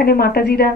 এখানে মাতাজিরা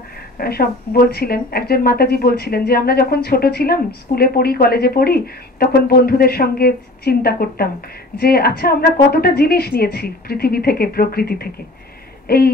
সব বলছিলেন, একজন মাতাজি বলছিলেন যে আমরা যখন ছোট ছিলাম, স্কুলে পড়ি, কলেজে পড়ি, তখন বন্ধুদের সঙ্গে চিন্তা করতাম যে আচ্ছা আমরা কতটা জিনিস নিয়েছি পৃথিবী থেকে, প্রকৃতি থেকে। এই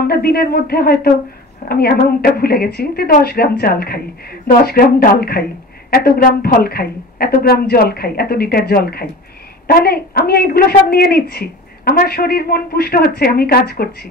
আমরা দিনের মধ্যে হয়তো, আমি অ্যামাউন্টটা ভুলে গেছি, যে 10 গ্রাম চাল খাই, 10 গ্রাম ডাল খাই, এত গ্রাম ফল খাই, এত গ্রাম জল খাই, এত লিটার জল খাই। তাহলে আমি এইগুলো সব নিয়ে নিচ্ছি, আমার শরীর মন পুষ্ট হচ্ছে, আমি কাজ করছি,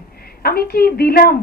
আমি কি দিলাম?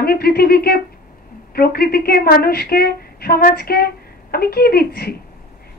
আমি পৃথিবীকে, প্রকৃতিকে, মানুষকে, সমাজকে আমি কি দিচ্ছি?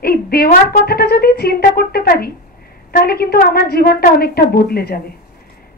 এই দেওয়ার কথাটা যদি চিন্তা করতে পারি, তাহলে কিন্তু আমার জীবনটা অনেকটা বদলে যাবে।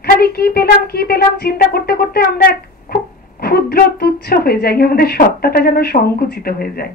খালি কি পেলাম কি পেলাম চিন্তা করতে করতে আমরা খুব ক্ষুদ্র, তুচ্ছ হয়ে যাই, আমাদের সত্তাটা যেন সংকুচিত হয়ে যায়।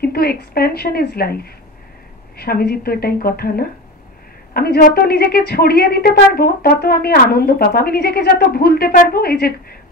কিন্তু এক্সপ্যানশন ইজ লাইফ, স্বামীজির তো এটাই কথা না? আমি যত নিজেকে ছড়িয়ে দিতে পারবো তত আমি আনন্দ পাবো। আমি নিজেকে যত ভুলতে পারবো, এই যে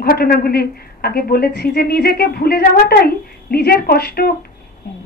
ঘটনাগুলি আগে বলেছি, যে নিজেকে ভুলে যাওয়াটাই নিজের কষ্ট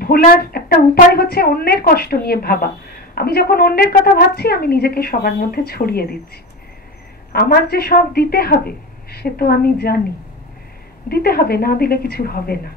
ভোলার একটা উপায়, হচ্ছে অন্যের কষ্ট নিয়ে ভাবা। আমি যখন অন্যের কথা ভাবছি, আমি নিজেকে সবার মধ্যে ছড়িয়ে দিচ্ছি। আমার যে সব দিতে হবে সে তো আমি জানি, দিতে হবে, না দিলে কিছু হবে না।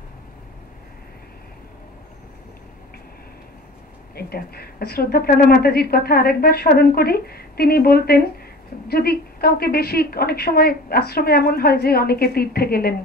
এটা শ্রদ্ধা প্রাণা মাতাজির কথা আরেকবার স্মরণ করি। তিনি বলতেন, যদি কাউকে বেশি, অনেক সময় আশ্রমে এমন হয় যে অনেকে তীর্থে গেলেন,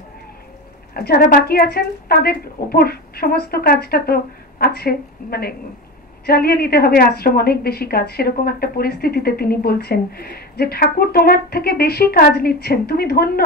যারা বাকি আছেন তাদের উপর সমস্ত কাজটা তো আছে, মানে চালিয়ে নিতে হবে, আশ্রম অনেক বেশি কাজ। সেরকম একটা পরিস্থিতিতে তিনি বলছেন যে ঠাকুর তোমার থেকে বেশি কাজ নিচ্ছেন, তুমি ধন্য,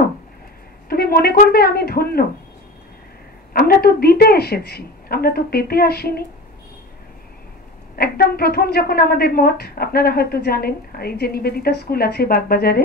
তুমি মনে করবে আমি ধন্য। আমরা তো দিতে এসেছি, আমরা তো পেতে আসিনি। একদম প্রথম যখন আমাদের মঠ, আপনারা হয়তো জানেন, এই যে নিবেদিতা স্কুল আছে বাগবাজারে,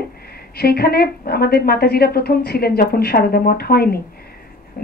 সেইখানে আমাদের মাতাজিরা প্রথম ছিলেন যখন সারদা মঠ হয়নি।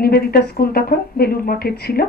নিবেদিতা স্কুল তখন বেলুর মঠের ছিল।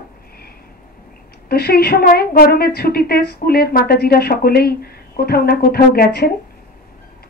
তো সেই সময় গরমের ছুটিতে স্কুলের মাতাজিরা সকলেই কোথাও না কোথাও গেছেন।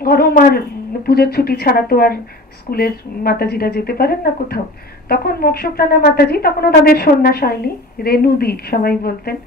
গরম আর পুজোর ছুটি ছাড়া তো আর স্কুলের মাতাজিরা যেতে পারেন না কোথাও। তখন মোক্ষপ্রাণা মাতাজি, তখনও তাদের সন্ন্যাস হয়নি, রেণুদি সবাই বলতেন,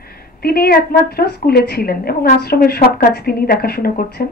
তিনি একমাত্র স্কুলে ছিলেন এবং আশ্রমের সব কাজ তিনি দেখাশোনা করছেন।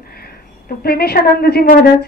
তো প্রেমেশানন্দজি মহারাজ,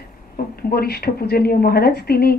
বরিষ্ঠ পূজনীয় মহারাজ, তিনি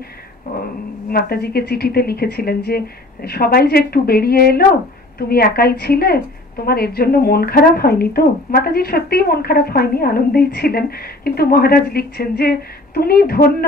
মাতাজিকে চিঠিতে লিখেছিলেন যে সবাই যে একটু বেরিয়ে এলো, তুমি একাই ছিলে, তোমার এর জন্য মন খারাপ হয়নি তো? মাতাজির সত্যিই মন খারাপ হয়নি, আনন্দেই ছিলেন। কিন্তু মহারাজ লিখছেন যে তুমি ধন্য,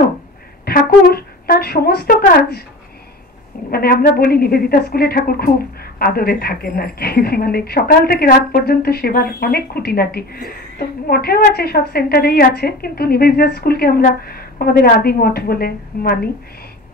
ঠাকুর তার সমস্ত কাজ, মানে আমরা বলি নিবেদিতা স্কুলে ঠাকুর খুব আদরে থাকেন আর কি, মানে সকাল থেকে রাত পর্যন্ত সেবার অনেক খুঁটিনাটি। তো মঠেও আছে, সব সেন্টারেই আছে, কিন্তু নিবেদিতা স্কুলকে আমরা আমাদের আদি মঠ বলে মানি।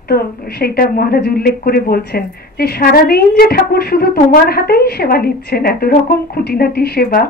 তো সেইটা মহারাজ উল্লেখ করে বলছেন যে সারাদিন যে ঠাকুর শুধু তোমার হাতেই সেবা নিচ্ছেন, এত রকম খুঁটিনাটি সেবা,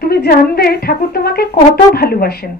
তুমি জানবে ঠাকুর তোমাকে কত ভালোবাসেন।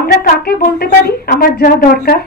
আমরা কাকে বলতে পারি আমার যা দরকার,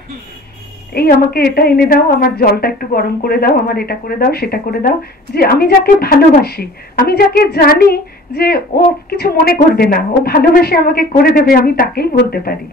এই আমাকে এটা এনে দাও, আমার জলটা একটু গরম করে দাও, আমার এটা করে দাও, সেটা করে দাও, যে আমি যাকে ভালোবাসি, আমি যাকে জানি যে ও কিছু মনে করবে না, ও ভালোবেসে আমাকে করে দেবে, আমি তাকেই বলতে পারি।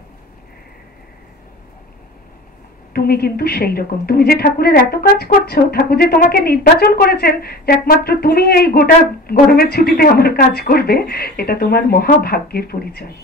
তুমি কিন্তু সেই রকম, তুমি যে ঠাকুরের এত কাজ করছো, ঠাকুর যে তোমাকে নির্বাচন করেছেন যে একমাত্র তুমি এই গোটা গরমের ছুটিতে আমার কাজ করবে, এটা তোমার মহাভাগ্যের পরিচয়।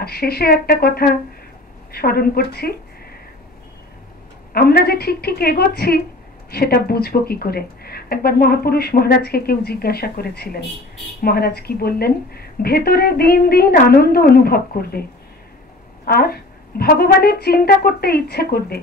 আর শেষে একটা কথা স্মরণ করছি, আমরা যে ঠিক ঠিক এগোচ্ছি সেটা বুঝবো কি করে? একবার মহাপুরুষ মহারাজকে কেউ জিজ্ঞাসা করেছিলেন, মহারাজ কি বললেন? ভেতরে দিন দিন আনন্দ অনুভব করবে, আর ভগবানের চিন্তা করতে ইচ্ছে করবে,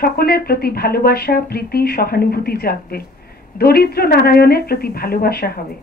সকলের প্রতি ভালোবাসা, প্রীতি, সহানুভূতি জাগবে, দরিদ্র নারায়ণের প্রতি ভালোবাসা হবে,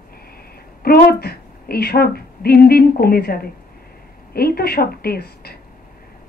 ক্রোধ এইসব দিন দিন কমে যাবে। এই তো সব টেস্ট।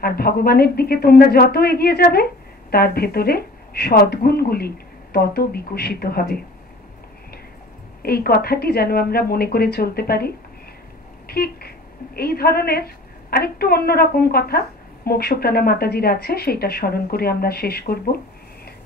আর ভগবানের দিকে তোমরা যত এগিয়ে যাবে, তার ভেতরে সদ্গুণগুলি তত বিকশিত হবে। এই কথাটি যেন আমরা মনে করে চলতে পারি। ঠিক এই ধরনের আরেকটু অন্যরকম কথা মোক্ষপ্রাণা মাতাজির আছে, সেইটা স্মরণ করে আমরা শেষ করব।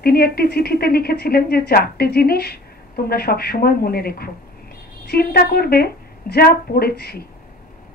তিনি একটি চিঠিতে লিখেছিলেন যে 4টে জিনিস তোমরা সব সময় মনে রেখো। চিন্তা করবে যা পড়েছি,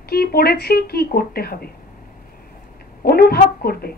কি পড়েছি, কি করতে হবে। অনুভব করবে,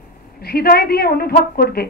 হৃদয় দিয়ে অনুভব করবে,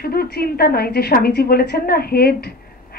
শুধু চিন্তা নয়। যে স্বামীজি বলেছেন না, হেড,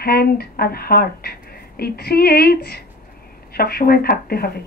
হ্যান্ড আর হার্ট, এই 3H সবসময় থাকতে হবে।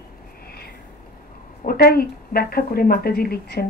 ওটাই ব্যাখ্যা করে মাতাজি লিখছেন।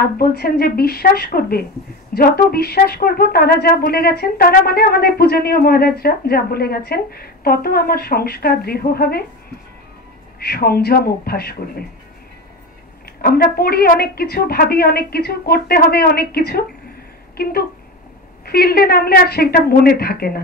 আর বলছেন যে বিশ্বাস করবে, যত বিশ্বাস করব তারা যা বলে গেছেন, তারা মানে আমাদের পূজনীয় মহারাজরা যা বলে গেছেন, তত আমার সংস্কার দৃঢ় হবে, সংযম অভ্যাস করবে। আমরা পড়ি অনেক কিছু, ভাবি অনেক কিছু, করতে হবে অনেক কিছু, কিন্তু ফিল্ডে নামলে আর সেটা মনে থাকে না,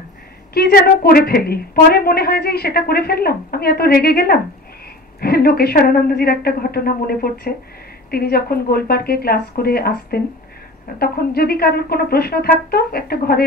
কি যেন করে ফেলি, পরে মনে হয় যে সেটা করে ফেললাম, আমি এত রেগে গেলাম। লোকেশ্বরানন্দজির একটা ঘটনা মনে পড়ছে। তিনি যখন গোলপার্কে ক্লাস করে আসতেন, তখন যদি কারোর কোনো প্রশ্ন থাকতো, একটা ঘরে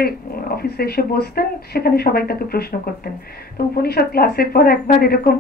অফিসে এসে বসতেন, সেখানে সবাই তাকে প্রশ্ন করতেন। তো উপনিষদ ক্লাসের পর একবার এরকম,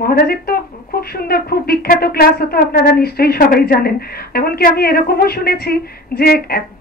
মহারাজের তো খুব সুন্দর, খুব বিখ্যাত ক্লাস হতো, আপনারা নিশ্চয়ই সবাই জানেন। এমনকি আমি এরকমও শুনেছি যে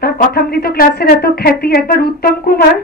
তার কথামৃত ক্লাসের এত খ্যাতি, একবার উত্তম কুমার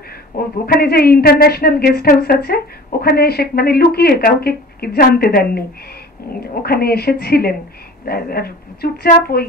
ওখানে যে ইন্টারন্যাশনাল গেস্ট হাউস আছে, ওখানে এসে মানে লুকিয়ে, কাউকে জানতে দেননি, ওখানে এসেছিলেন, আর চুপচাপ ওই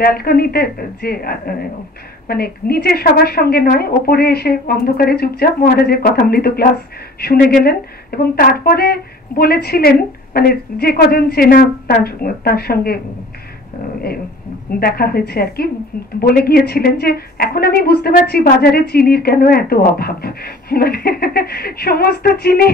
ব্যালকনিতে, যে মানে নিচে সবার সঙ্গে নয়, ওপরে এসে অন্ধকারে চুপচাপ মহারাজের কথামৃত ক্লাস শুনে গেলেন, এবং তারপরে বলেছিলেন, মানে যে কজন চেনা তার সঙ্গে দেখা হয়েছে আর কি, বলে গিয়েছিলেন যে এখন আমি বুঝতে পারছি বাজারে চিনির কেন এত অভাব, মানে সমস্ত চিনি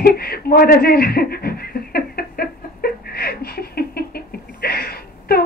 মহারাজের। তো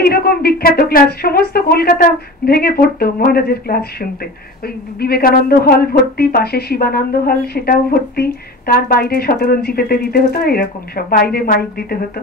এইরকম বিখ্যাত ক্লাস, সমস্ত কলকাতা ভেঙে পড়তো মহারাজের ক্লাস শুনতে। ওই বিবেকানন্দ হল ভর্তি, পাশে শিবানন্দ হল সেটাও ভর্তি, তার বাইরে শতরঞ্জি পেতে দিতে হতো, এরকম সব বাইরে মাইক দিতে হতো।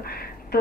তো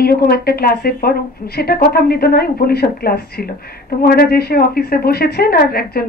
এইরকম একটা ক্লাসের পর, সেটা কথামৃত নয়, উপনিষদ ক্লাস ছিল। তো মহারাজ এসে অফিসে বসেছেন, আর একজন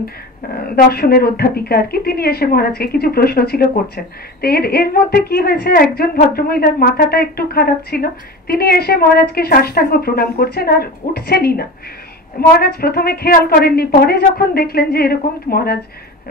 দর্শনের অধ্যাপিকা আর কি, তিনি এসে মহারাজকে কিছু প্রশ্ন ছিল করছেন। তো এর মধ্যে কি হয়েছে, একজন ভদ্রমহিলার মাথাটা একটু খারাপ ছিল, তিনি এসে মহারাজকে সাষ্টাঙ্গ প্রণাম করছেন, আর উঠছেনই না। মহারাজ প্রথমে খেয়াল করেননি, পরে যখন দেখলেন যে এরকম, মহারাজ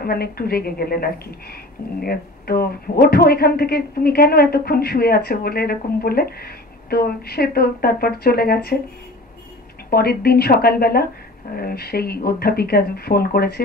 মানে একটু রেগে গেলেন আর কি। তো ওঠো এখান থেকে, তুমি কেন এতক্ষণ শুয়ে আছো বলে, এরকম বলে। তো সে তো তারপর চলে গেছে। পরের দিন সকালবেলা সেই অধ্যাপিকা ফোন করেছে,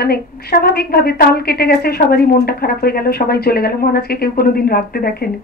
মানে স্বাভাবিকভাবে তাল কেটে গেছে, সবারই মনটা খারাপ হয়ে গেল, সবাই চলে গেল, মহারাজকে কেউ কোনোদিন রাখতে দেখেনি।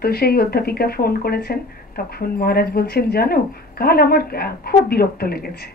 তো সেই অধ্যাপিকা ফোন করেছেন, তখন মহারাজ বলছেন, জানো কাল আমার খুব বিরক্ত লেগেছে।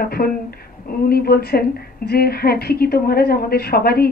তখন উনি বলছেন যে হ্যাঁ ঠিকই তো মহারাজ, আমাদের সবারই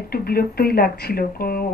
একটু বিরক্তই লাগছিল,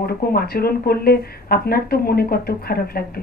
ওরকম আচরণ করলে আপনার তো মনে কত খারাপ লাগবে।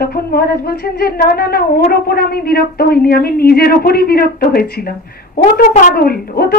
তখন মহারাজ বলছেন যে না না না, ওর ওপর আমি বিরক্ত হইনি, আমি নিজের ওপরই বিরক্ত হয়েছিলাম। ও তো পাগল, ও তো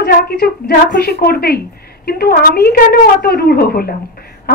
যা খুশি করবেই, কিন্তু আমি কেন অত রূঢ় হলাম,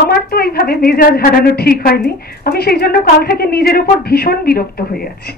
আমার তো এইভাবে মেজাজ হারানো ঠিক হয়নি, আমি সেই জন্য কাল থেকে নিজের ওপর ভীষণ বিরক্ত হয়ে আছি।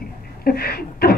তো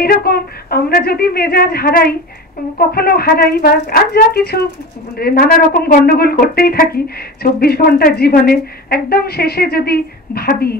এইরকম আমরা যদি মেজাজ হারাই, কখনো হারাই, বা আর যা কিছু নানা রকম গন্ডগোল করতেই থাকি 24 ঘন্টার জীবনে, একদম শেষে যদি ভাবি,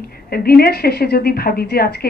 দিনের শেষে যদি ভাবি যে আজকে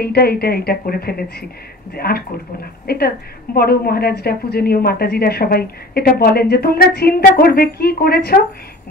এইটা করে ফেলেছি, যে আর করব না, এটা বড় মহারাজরা, পূজনীয় মাতাজিরা সবাই এটা বলেন যে তোমরা চিন্তা করবে কি করেছো,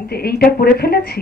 যে এইটা করে ফেলেছি,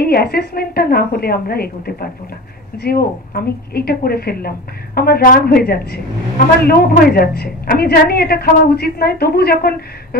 এই অ্যাসেসমেন্টটা না হলে আমরা এগোতে পারবো না। যে ও আমি এইটা করে ফেললাম, আমার রাগ হয়ে যাচ্ছে, আমার লোভ হয়ে যাচ্ছে, আমি জানি এটা খাওয়া উচিত নয়, তবু যখন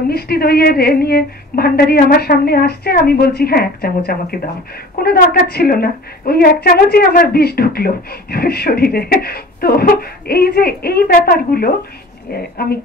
মিষ্টি দইয়ের নিয়ে ভান্ডারি আমার সামনে আসছে, আমি বলছি হ্যাঁ 1 চামচ আমাকে দাও, কোনো দরকার ছিল না, ওই 1 চামচই আমার বিষ ঢুকলো শরীরে। তো এই যে এই ব্যাপারগুলো আমি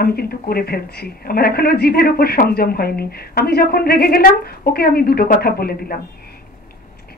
আমি কিন্তু করে ফেলছি, আমার এখনো জিভের ওপর সংযম হয়নি। আমি যখন রেগে গেলাম, ওকে আমি 2টো কথা বলে দিলাম,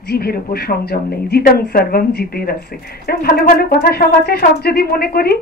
জিভের ওপর সংযম নেই, জিতং সর্বম জিতের আছে, এরকম ভালো ভালো কথা সব আছে, সব যদি মনে করি,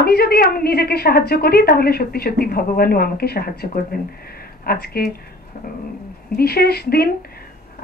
আমি যদি নিজেকে সাহায্য করি, তাহলে সত্যি সত্যি ভগবানও আমাকে সাহায্য করবেন। আজকে বিশেষ দিন,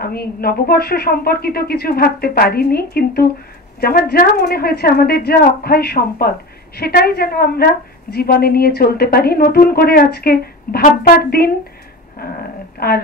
আমি নববর্ষ সম্পর্কিত কিছু ভাবতে পারিনি, কিন্তু আমার যা মনে হয়েছে আমাদের যা অক্ষয় সম্পদ, সেটাই যেন আমরা জীবনে নিয়ে চলতে পারি। নতুন করে আজকে ভাববার দিন, আর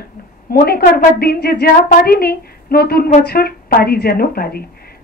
মনে করবার দিন যে যা পারিনি, নতুন বছর পারি যেন পারি,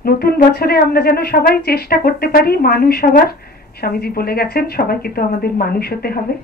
নতুন বছরে আমরা যেন সবাই চেষ্টা করতে পারি মানুষ হবার। স্বামীজি বলে গেছেন সবাইকে তো আমাদের মানুষ হতে হবে,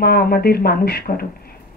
মা আমাদের মানুষ করো,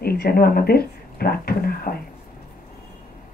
এই যেন আমাদের প্রার্থনা হয়।